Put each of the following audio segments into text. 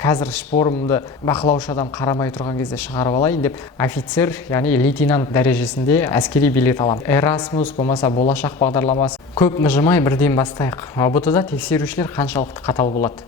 қазір шпорымды бақылаушы адам қарамай тұрған кезде шығарып алайын деп офицер, яғни лейтенант дәрежесінде әскери билет аламын. Erasmus болмаса болашақ бағдарламасы. Көп мыжымай бірден бастайық. ұбт-да тексерушілер қаншалықты қатал болады?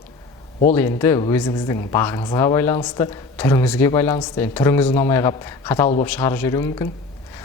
Ол енді өзіңіздің бағыңызға байланысты, түріңізге байланысты. Енді түріңіз ұнамай қалып қатал болып шығарып жіберуі мүмкін.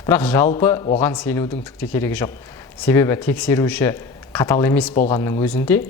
Бірақ жалпы оған сенудің түк те керегі жоқ. Себебі тексеруші қатал емес болғанның өзінде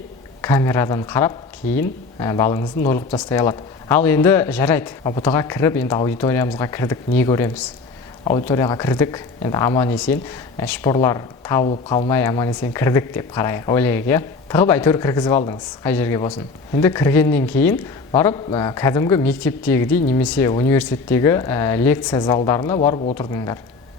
камерадан қарап, кейін балыңызды норлып тастай алады. Ал енді жарайды, ұбт-ға кіріп, енді аудиториямызға кірдік, не көреміз? Аудиторияға кірдік, енді аман-есен, шпорлар табылып қалмай аман-есен кірдік деп қарайық, ойлайық, иә? Тығып әйтеуір кіргізіп алдыңыз, қай жерге болсын. Енді кіргеннен кейін барып, кәдімгі мектептегідей немесе университеттегі лекция залдарына барып отырдыңдар.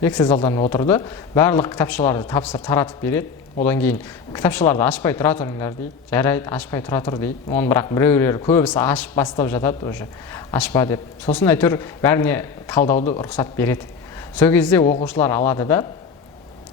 Лекция залдарына отырды, барлық кітапшаларды таратып береді. Одан кейін кітапшаларды ашпай тұра тұрыңдар дейді. Жарайды, ашпай тұра тұр дейді. Оны бірақ біреулер көбісі ашып бастап жатады уже. Ашпа деп. Сосын әйтеуір бәріне талдауды рұқсат береді. Сол кезде оқушылар алады да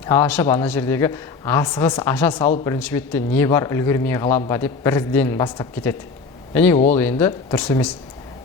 ашып ана жердегі асығыс аша салып бірінші бетте не бар үлгермей қалам ба деп бірден бастап кетеді. Яғни ол енді дұрыс емес.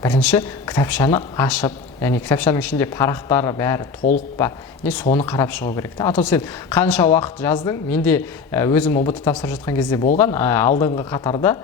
Бірінші кітапшаны ашып, яғни кітапшаның ішінде парақтары бәрі толық па, соны қарап шығу керек. А то сен қанша уақыт жаздың? Менде өзім ұбт тапсырып жатқан кезде болған, алдыңғы қатарда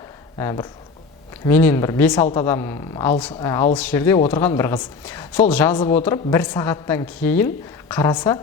менен 5-6 адам алыс жерде отырған бір қыз. Сол жазып отырып, 1 сағаттан кейін қараса,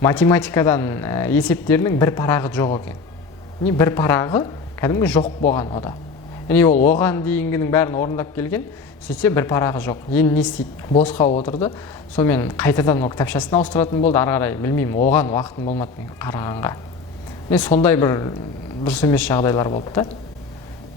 математикадан есептерінің бір парағы жоқ екен. Бір парағы кәдімгі жоқ болған ода. Ол оған дейінгінің бәрін орындап келген, сөйтсе бір парағы жоқ. Енді не істейді? Босқа отырды, сонымен қайтадан о кітапшасын ауыстыратын болды. Ары қарай білмеймін, оған уақытым болмады мен қарағанға. Сондай бір дұрыс емес жағдайлар болды да.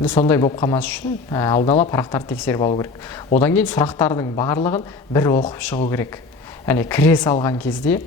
Сондай болып қалмас үшін алдын ала парақтарды тексеріп алу керек. Одан кейін сұрақтардың барлығын бір оқып шығу керек. Яғни кіре салған кезде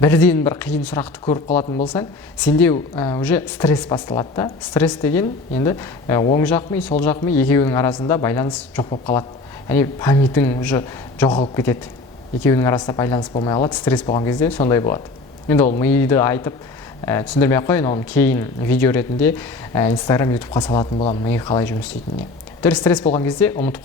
бірден бір қиын сұрақты көріп қалатын болсаң, сенде уже стресс басталады да. Стресс деген енді оң жақ ми, сол жақ ми екеуінің арасында байланыс жоқ болып қалады. Яғни памятың уже жоғалып кетеді. Екеуінің арасында байланыс болмай қалады. Стресс болған кезде сондай болады. Енді ол миды айтып түсіндірмей ақ қояйын, оны кейін видео ретінде Instagram, YouTube-қа салатын боламын, ми қалай жұмыс істейтініне. Стресс болған кезде ұмытып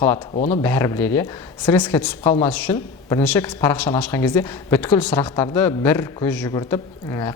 қалады. Оны бәрі біледі. Стресске түсіп қалмас үшін бірінші парақшаны ашқан кезде бүткіл сұрақтарды бір көз жүгіртіп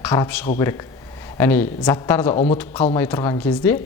қарап шығу керек. Яғни заттарды ұмытып қалмай тұрған кезде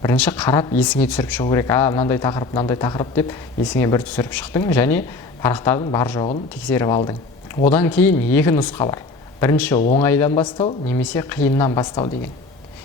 бірінші қарап есіңе түсіріп шығу керек. Мынандай тақырып деп есіңе бір түсіріп шықтың және парақтардың бар жоғын тексеріп алдың. Одан кейін екі нұсқа бар. Бірінші оңайдан бастау немесе қиыннан бастау деген.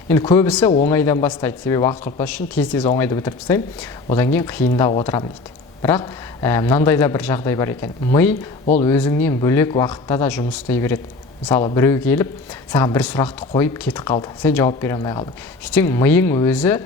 Енді көбісі оңайдан бастайды, себебі уақыт құртпас үшін тез оңайды бітіріп тастаймын, одан кейін қиында отырамын дейді. Бірақ мынандай да бір жағдай бар екен. Ми ол өзіңнен бөлек уақытта да жұмыс істей береді. Мысалы, біреу келіп, саған бір сұрақты қойып кетіп қалды. Сен жауап бере алмай қалдың. Сөйтсең, миың өзі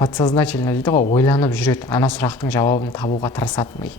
подсознательно дейді ғой, ойланып жүреді. Ана сұрақтың жауабын табуға тырысады ми.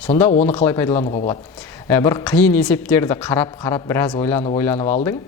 Сонда оны қалай пайдалануға болады? Бір қиын есептерді қарап, біраз ойланып алдың.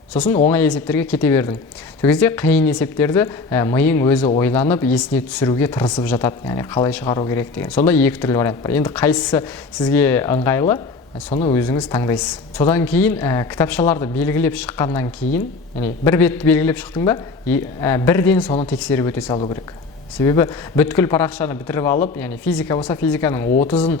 Сосын оңай есептерге кете бердің. Сол кезде қиын есептерді миың өзі ойланып, есіне түсіруге тырысып жатады. Яғни қалай шығару керек деген. Сонда екі түрлі вариант бар. Енді қайсысы сізге ыңғайлы, соны өзіңіз таңдайсыз. Содан кейін кітапшаларды белгілеп шыққаннан кейін, яғни бір бетті белгілеп шықтың ба, бірден соны тексеріп өте салу керек. Себебі бүткіл парақшаны бітіріп алып, яғни физика болса, физиканың 30-ын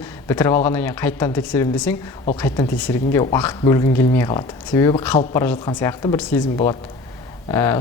бітіріп алғаннан кейін қайттан тексерем десең, ол қайттан тексергенге уақыт бөлгің келмей қалады. Себебі қалып бара жатқан сияқты бір сезім болады.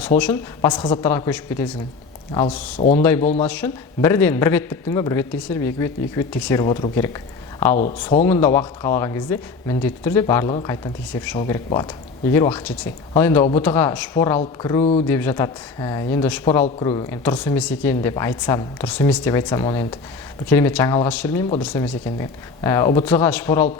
Сол үшін басқа заттарға көшіп кетесің. Ал ондай болмас үшін бірден бір бет біттің ба, бір бет тексеріп, екі бет тексеріп отыру керек. Ал соңында уақыт қалған кезде міндетті түрде барлығын қайттан тексеріп шығу керек болады. Егер уақыт жетсе. Ал енді ұбт-ға шпор алып кіру деп жатады. Енді шпор алып кіру дұрыс емес екен деп айтсам, оны енді бір керемет жаңалық ашып жібермеймін ғой, дұрыс емес екен деген. ұбт-ға шпор алып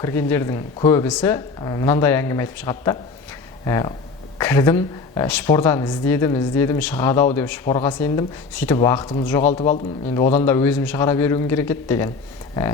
кіргендердің көбісі мынандай әңгіме айтып шығады да. Кірдім, шпордан іздедім, шығады-ау деп шпорға сендім, сөйтіп уақытымды жоғалтып алдым. Енді одан да өзім шығара беруім керек еді деген.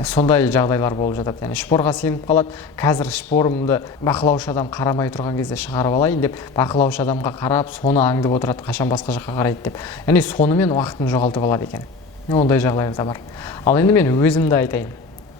Сондай жағдайлар болып жатады. Яғни шпорға сеніп қалады. Қазір шпорымды бақылаушы адам қарамай тұрған кезде шығарып алайын деп, бақылаушы адамға қарап, соны аңдып отырады, қашан басқа жаққа қарайды деп. Яғни сонымен уақытын жоғалтып алады екен. Ондай жағдайлар да бар. Ал енді мен өзімді айтайын.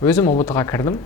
Өзім ұбт-ға кірдім.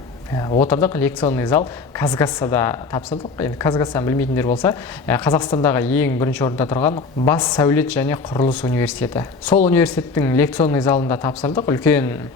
отырдық, лекционный зал Казгассада тапсырдық. Енді Казгассаны білмейтіндер болса, Қазақстандағы ең бірінші орында тұрған бас сәулет және құрылыс университеті. Сол университеттің лекционный залында тапсырдық. Үлкен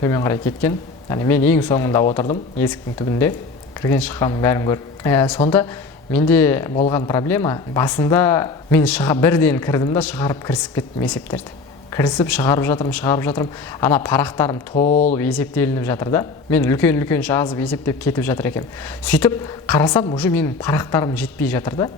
төмен қарай кеткен. Мен ең соңында отырдым, есіктің түбінде, кірген шыққанның бәрін көріп. Сонда менде болған проблема, басында мен бірден кірдім да шығарып кірісіп кеттім есептерді. Кірісіп шығарып жатырмын, ана парақтарым толып есептелініп жатыр да. Мен үлкен жазып есептеп кетіп жатыр екем. Сөйтіп қарасам, уже менің парақтарым жетпей жатыр да.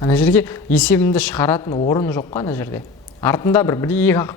Ана жерге есебімді шығаратын орын жоқ ана жерде. Артында екі ақ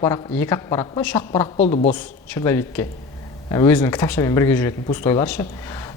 парақ па, үш ақ парақ болды бос чердовикке. Өзінің кітапшамен бірге жүретін пустойларшы.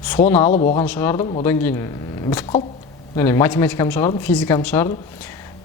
Соны алып оған шығардым, одан кейін бітіп қалды. Математикамды шығардым, физикамды шығардым.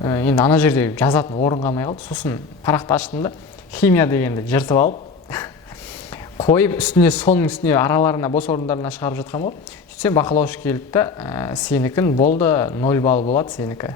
Енді ана жерде жазатын орын қалмай қалды. Сосын парақты аштым да, химия дегенді жыртып алып, қойып соның үстіне араларына бос орындарына шығарып жатқан ғой. Сөйтсем бақылаушы келді да, сенікін болды, 0 балл болады сенікі.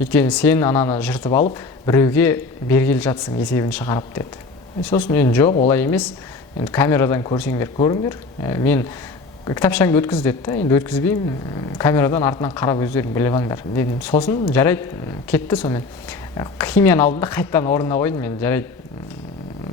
Өйткені сен ананы жыртып алып, біреуге бергелі жатсың есебін шығарып деді. Сосын енді жоқ, олай емес. Енді камерадан көрсеңдер, көріңдер. Мен кітапшаңды өткіз деді, енді өткізбеймін, камерадан артынан қарап өздерің біліп алыңдар дедім. Сосын жарайды, кетті сонымен. Химияны алдында қайттан орнына қойдым, мен жарайды,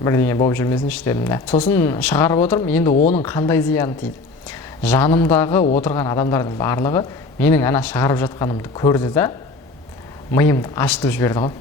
бірдеңе болып жүрмесінші дедім да. Сосын шығарып отырмын, енді оның қандай зияны тиді. Жанымдағы отырған адамдардың барлығы менің ана шығарып жатқанымды көрді да, миымды ашытып жіберді ғой.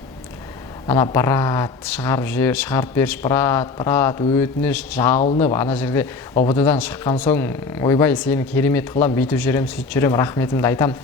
Ана брат, шығарып берші, брат, өтініш, жалынып, ана жерде ОБД-дан шыққан соң, ойбай, сені керемет қылам, бүйтіп жүрем, сөйтіп жүрем, рахметімді айтам.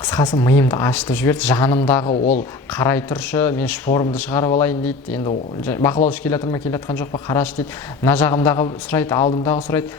Қысқасы миымды ашытып жіберді. Жанымдағы ол қарай тұршы, мен шпорымды шығарып алайын дейді. Енді бақылаушы келатқан жоқ па, қарашы дейді. Мына жағымдағы сұрайды, алдымдағы сұрайды.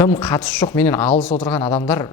Дым қатысы жоқ, менен алыс отырған адамдар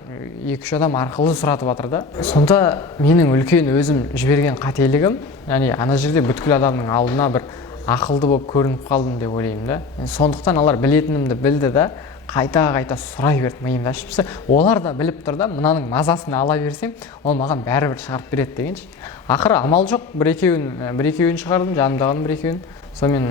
2-3 адам арқылы сұратып жатыр да. Сонда менің үлкен өзім жіберген қателігім, яғни ана жерде бүткіл адамның алдына бір ақылды болып көрініп қалдым деп ойлаймын да. Сондықтан олар білетінімді білді да, қайта сұрай берді, миымды ашып. Олар да біліп тұр да, мынаның мазасын ала берсем, ол маған бәрібір шығарып береді дегенші. Ақыры амал жоқ, бір-екеуін шығардым, жанымдағының бір-екеуін. Сонымен,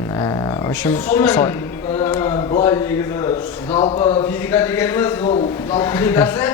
үшім солай. Бұлай негізі жалпы физика дегеніміз, ол жалпы недасы?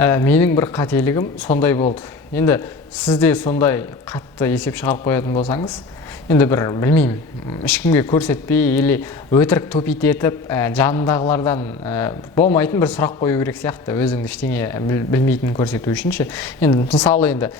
Менің бір қателігім сондай болды. Енді сізде сондай қатты есеп шығарып қоятын болсаңыз, енді білмеймін, ешкімге көрсетпей, или өтірік топит етіп, жанындағылардан болмайтын бір сұрақ қою керек сияқты, өзіңді ештеңе білмейтінін көрсету үшінші. Енді мысалы енді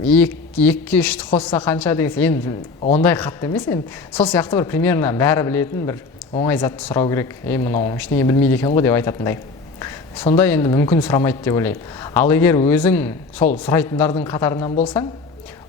2-3 қосса қанша деген, енді ондай қатты емес, енді сол сияқты бір примерно бәрі білетін бір оңай затты сұрау керек. Мынау ештеңе білмейді екен ғой деп айтатындай. Сонда енді мүмкін сұрамайды деп ойлаймын. Ал егер өзің сол сұрайтындардың қатарынан болсаң,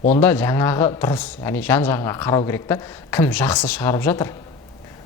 онда жаңағы дұрыс, яғни жан-жағыңа қарау керек та, кім жақсы шығарып жатыр,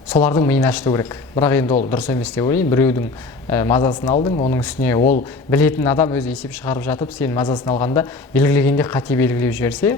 солардың миын ашыту керек. Бірақ енді ол дұрыс емес деп ойлаймын. Біреудің мазасын алдың, оның үстіне ол білетін адам өзі есеп шығарып жатып, сен мазасын алғанда белгілегенде қате белгілеп жіберсе,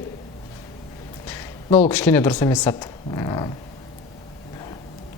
ол кішкене дұрыс емес зат.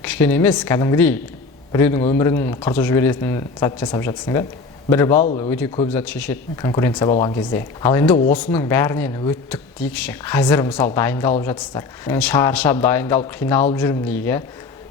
Кішкене емес, кәдімгідей біреудің өмірін құртып жіберетін зат жасап жатсың да. 1 балл өте көп зат шешеді конкуренция болған кезде. Ал енді осының бәрінен өттік дейікші. Қазір мысалы дайындалып жатсыздар. Мен шаршап, дайындалып, қиналып жүрмін дейік.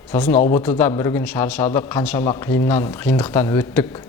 Сосын ОБТ-да бір күн шаршадық, қаншама қиындықтан өттік.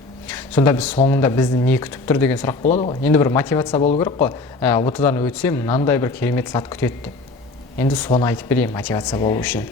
Сонда біз соңында бізді не күтіп тұр деген сұрақ болады ғой. Енді бір мотивация болу керек қой. ОБТ-дан өтсем, мынандай бір керемет зат күтеді деп. Енді соны айтып берейін мотивация болу үшін.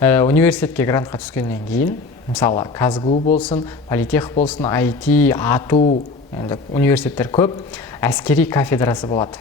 Университетке грантқа түскеннен кейін, мысалы Казгу болсын, политех болсын, IT, АТУ, енді университеттер көп, әскери кафедрасы болады.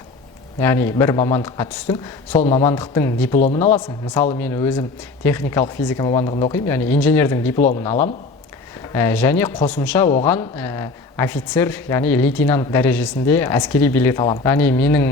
Яғни бір мамандыққа түстің, сол мамандықтың дипломын аласың. Мысалы мен өзім техникалық физика мамандығында оқимын, яғни инженердің дипломын алам, және қосымша оған офицер, яғни лейтенант дәрежесінде әскери билет алам. Яғни менің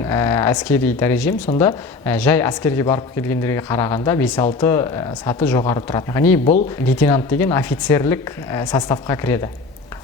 әскери дәрежем сонда жай әскерге барып келгендерге қарағанда 5-6 саты жоғары тұрады. Яғни бұл лейтенант деген офицерлік составқа кіреді.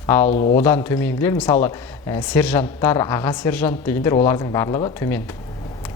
Ал одан төмендегілер, мысалы сержанттар, аға сержант дегендер, олардың барлығы төмен.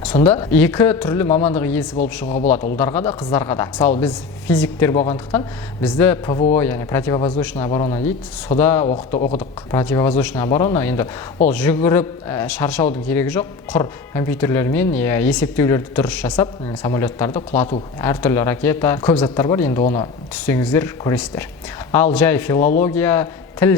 Сонда екі түрлі мамандық иесі болып шығуға болады, ұлдарға да, қыздарға да. Мысалы, біз физиктер болғандықтан бізді ПВО, яғни противовоздушная оборона дейді, сода оқыдық. Противовоздушная оборона енді ол жүгіріп шаршаудың керегі жоқ, құр компьютерлермен есептеулерді дұрыс жасап самолеттарды құлату. Әртүрлі ракета, көп заттар бар, енді оны түссеңіздер көресіздер. Ал жай филология, тіл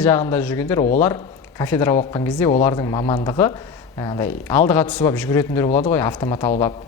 жағында жүргендер, олар кафедра оқыған кезде олардың мамандығы алдыға түсіп алып жүгіретіндер болады ғой, автомат алып,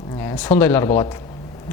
сондайлар болады.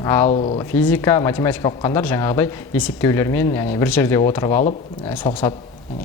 Ал физика, математика оқығандар жаңағыдай есептеулермен, яғни бір жерде отырып алып соғысады,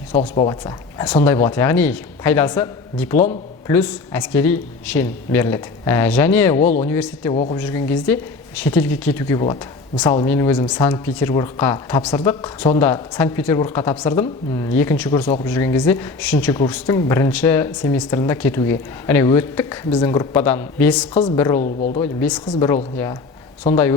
соғыс болып жатса. Сондай болады. Яғни пайдасы диплом плюс әскери шен беріледі. Және ол университетте оқып жүрген кезде шетелге кетуге болады. Мысалы, менің өзім Санкт-Петербургқа тапсырдық. Сонда Санкт-Петербургқа тапсырдым. Екінші курс оқып жүрген кезде, үшінші курстың бірінші семестрында кетуге. Әне өттік, біздің группадан 5 қыз, 1 ұл болды ғой. 5 қыз, 1 ұл, иә. Сондай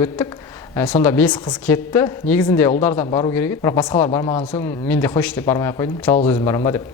өттік. Сонда 5 қыз кетті. Негізінде ұлдардан бару керек еді. Бірақ басқалар бармаған соң, мен де қойшы деп бармай қойдым. Жалғыз өзім барам ба деп.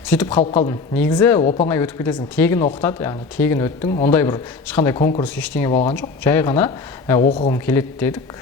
Сөйтіп қалып қалдым. Негізі оп-оңай өтіп кетесің, тегін оқытады, яғни тегін өттің. Ондай бір ешқандай конкурс ештеңе болған жоқ. Жай ғана оқығым келеді дедік.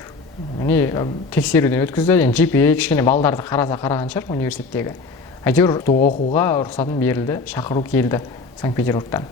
Міне тексеруден өткізді. Енді GPA кішкене балдарды қараған шығар университеттегі. Әйтеуір оқуға рұқсатын берілді, шақыру келді Санкт-Петербургтан.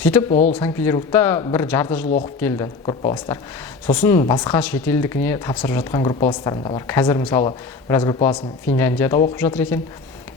Сөйтіп ол Санкт-Петербургта бір жарты жыл оқып келді группаластар. Сосын басқа шетелдікіне тапсырып жатқан группаластарым да бар. Қазір мысалы біраз группаласым Финляндияда оқып жатыр екен.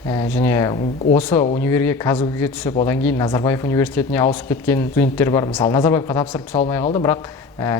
Және осы универге казгуге түсіп, одан кейін Назарбаев университетіне ауысып кеткен студенттер бар. Мысалы, Назарбаевқа тапсырып түсе алмай қалды, бірақ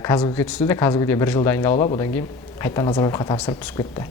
казгуге түсті де, казгуде 1 жыл дайындалып алып, одан кейін қайтадан Назарбаевқа тапсырып түсіп кетті.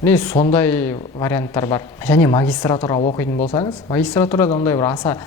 Міне сондай варианттар бар. Және магистратура оқитын болсаңыз, магистратурада ондай бір аса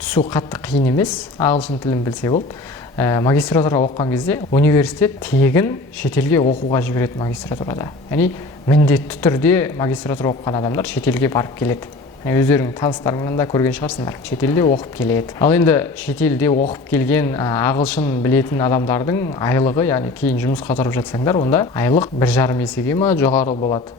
түсу қатты қиын емес, ағылшын тілін білсе болды. Магистратура оқыған кезде университет тегін шетелге оқуға жібереді магистратурада. Яғни міндетті түрде магистратура оқыған адамдар шетелге барып келеді. Өздерің таныстарыңнан да көрген шығарсыңдар. Шетелде оқып келеді. Ал енді шетелде оқып келген ағылшын білетін адамдардың айлығы, яғни кейін жұмысқа тұрып жатсаңдар, онда айлық 1,5 есеге ма жоғары болады.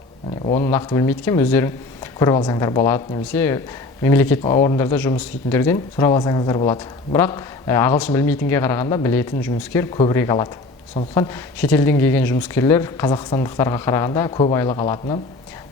Оны нақты білмейді екенмін, өздерің көріп алсаңдар болады, немесе мемлекет орындарда жұмыс істейтіндерден сұрап алсаңыздар болады. Бірақ ағылшын білмейтінге қарағанда білетін жұмыскер көбірек алады. Сондықтан шетелден келген жұмыскерлер қазақстандықтарға қарағанда көп айлық алатыны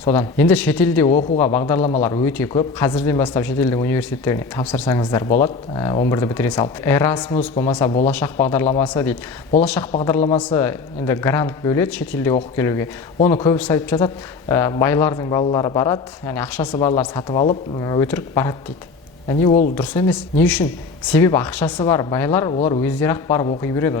содан. Енді шетелде оқуға бағдарламалар өте көп. Қазірден бастап шетелдің университеттеріне тапсырсаңыздар болады, 11-ді бітіре салып. Erasmus болмаса болашақ бағдарламасы дейді. Болашақ бағдарламасы енді грант бөледі шетелде оқып келуге. Оны көбісі айтып жатады, байлардың балалары барады, яғни ақшасы барлар сатып алып, өтірік барады дейді. Яғни ол дұрыс емес. Не үшін? Себебі ақшасы бар байлар, олар өздері-ақ барып оқи береді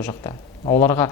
о жақта. Оларға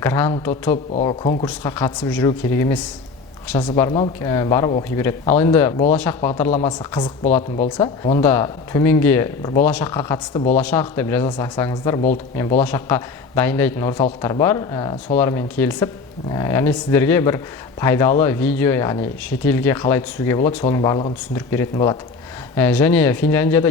грант ұтып, конкурсқа қатысып жүру керек емес. Ақшасы бар ма, барып оқи береді. Ал енді болашақ бағдарламасы қызық болатын болса, онда төменге бір болашаққа қатысты болашақ деп жаза салсаңыздар болды. Мен болашаққа дайындайтын орталықтар бар, солармен келісіп, яғни сіздерге бір пайдалы видео, яғни шетелге қалай түсуге болады, соның барлығын түсіндіріп беретін болады. Және Финляндияда,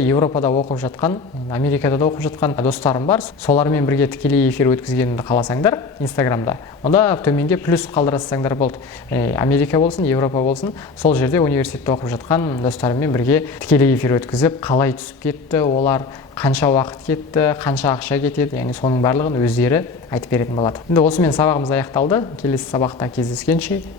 Европада оқып жатқан, Америкада да оқып жатқан достарым бар. Солармен бірге тікелей эфир өткізгенімді қаласаңдар Инстаграмда, онда төменге плюс қалдырасаңдар болды. Америка болсын, Европа болсын, сол жерде университетте оқып жатқан достарыммен бірге тікелей эфир өткізіп, қалай түсіп кетті, олар қанша уақыт кетті, қанша ақша кетеді, яғни соның барлығын өздері айтып беретін болады. Енді осымен сабағымыз аяқталды. Келесі сабақта кездескенше.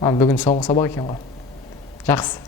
Бүгін соңғы сабақ екен ғой. Жақсы.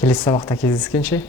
Келесі сабақта кездескенше.